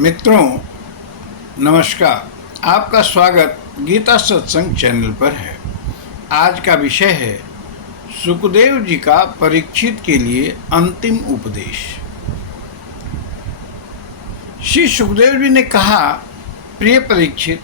मित्रों नमस्कार। आपका स्वागत गीता सत्संग चैनल पर है। आज का विषय है सुखदेव जी का परीक्षित के लिए अंतिम उपदेश। श्री सुखदेव जी ने कहा, प्रिय परीक्षित,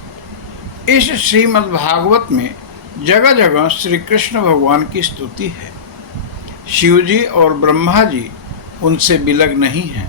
इस श्रीमद् भागवत में जगह जगह श्री कृष्ण भगवान की स्तुति है। शिव जी और ब्रह्मा जी उनसे बिलग नहीं हैं,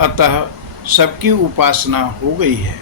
अतः सबकी उपासना हो गई है।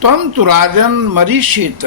त्वं तु राजन मरीषित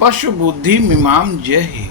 पशु बुद्धि मिमाम जहि।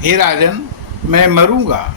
हे राजन, मैं मरूंगा,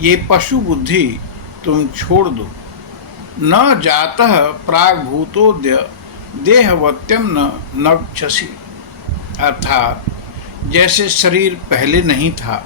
ये पशु बुद्धि तुम छोड़ दो। न जातः प्राग्भूतोद्य देहवत्यम न नक्षसि। अर्थात जैसे शरीर पहले नहीं था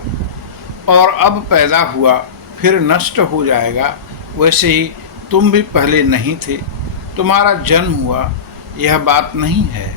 और अब पैदा हुआ फिर नष्ट हो जाएगा, वैसे ही तुम भी पहले नहीं थे, तुम्हारा जन्म हुआ, यह बात नहीं है।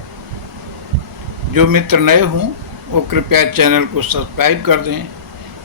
जो मित्र नए हों वो कृपया चैनल को सब्सक्राइब कर दें,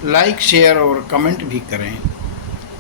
लाइक शेयर और कमेंट भी करें,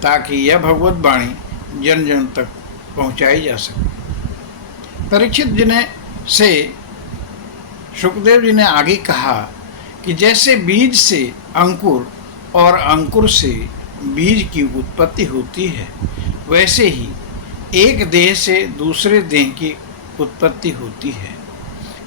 ताकि यह भगवत वाणी जन जन तक पहुंचाई जा सके। परीक्षित जी ने से सुखदेव जी ने आगे कहा कि जैसे बीज से अंकुर और अंकुर से बीज की उत्पत्ति होती है, वैसे ही एक देह से दूसरे देह की उत्पत्ति होती है,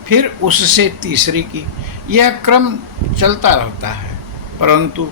फिर उससे तीसरे की। यह क्रम चलता रहता है, परंतु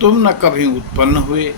तुम न कभी उत्पन्न हुए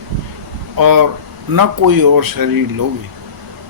और न कोई और शरीर लोगे।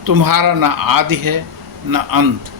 तुम्हारा न आदि है न अंत।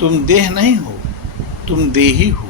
तुम देह नहीं हो, तुम देही हो।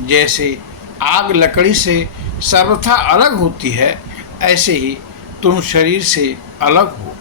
जैसे आग लकड़ी से सर्वथा अलग होती है, ऐसे ही तुम शरीर से अलग हो।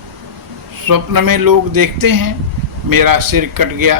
स्वप्न में लोग देखते हैं मेरा सिर कट गया,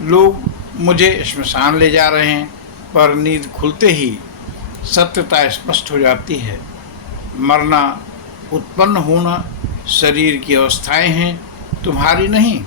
लोग मुझे श्मशान ले जा रहे हैं, पर नींद खुलते ही सत्यता स्पष्ट हो जाती है। मरना, उत्पन्न होना शरीर की अवस्थाएं हैं, तुम्हारी नहीं।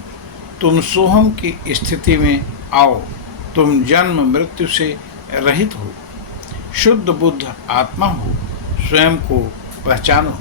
तुम सोहम की स्थिति में आओ। तुम जन्म मृत्यु से रहित हो, शुद्ध बुद्ध आत्मा हो, स्वयं को पहचानो।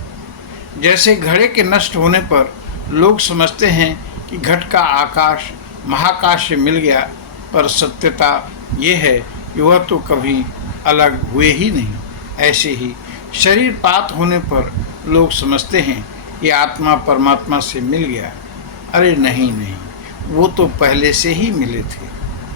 जैसे घड़े के नष्ट होने पर लोग समझते हैं कि घट का आकाश महाकाश से मिल गया, पर सत्यता ये है कि वह तो कभी अलग हुए ही नहीं। ऐसे ही शरीर पात होने पर लोग समझते हैं कि आत्मा परमात्मा से मिल गया। अरे नहीं, वो तो पहले से ही मिले थे।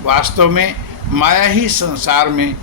वास्तव में माया ही संसार में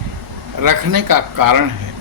रखने का कारण है।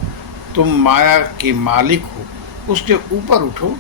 तुम माया के मालिक हो, उसके ऊपर उठो।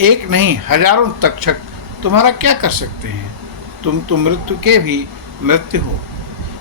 एक नहीं हजारों तक्षक तुम्हारा क्या कर सकते हैं। तुम तो मृत्यु के भी मृत्यु हो।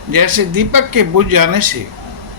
जैसे दीपक के बुझ जाने से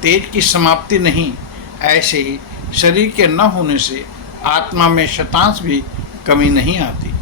तेज की समाप्ति नहीं, ऐसे ही शरीर के न होने से आत्मा में शतांश भी कमी नहीं आती।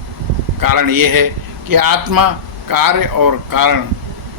कारण यह है कि आत्मा कार्य और कारण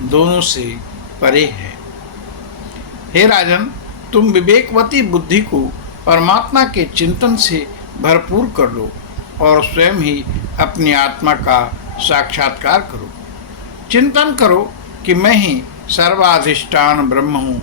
दोनों से परे है। हे राजन, तुम विवेकवती बुद्धि को परमात्मा के चिंतन से भरपूर कर लो और स्वयं ही अपनी आत्मा का साक्षात्कार करो। चिंतन करो कि मैं ही सर्वाधिष्ठान ब्रह्म हूँ,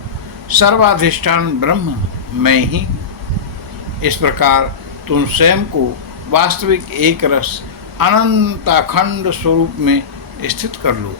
सर्वाधिष्ठान ब्रह्म मैं ही हूँ। इस प्रकार तुम स्वयं को वास्तविक एक रस अनंत अखंड स्वरूप में स्थित कर लो।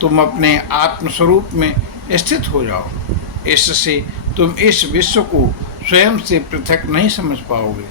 तुम अपने आत्मस्वरूप में स्थित हो जाओ। इससे तुम इस विश्व को स्वयं से पृथक नहीं समझ पाओगे।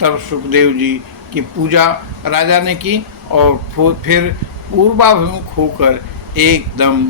तब सुखदेव जी की पूजा राजा ने की और फिर पूर्वाभिमुख होकर एकदम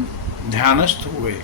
ध्यानस्थ हो गए।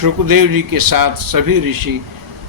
सुखदेव जी के साथ सभी ऋषि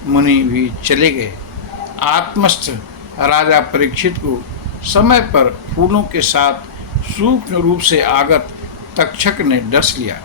मुनि भी चले गए। आत्मस्थ राजा परीक्षित को समय पर फूलों के साथ सूक्ष्म रूप से आगत तक्षक ने डस लिया।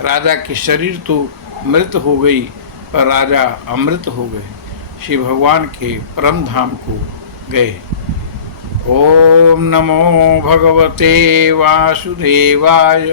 राजा की शरीर तो मृत हो गई, पर राजा अमृत हो गए, श्री भगवान के परम धाम को गए। ओम नमो भगवते वासुदेवाय।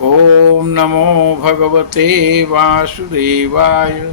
ओम नमो भगवते वासुदेवाय।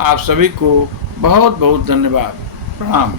आप सभी को बहुत बहुत धन्यवाद। प्रणाम।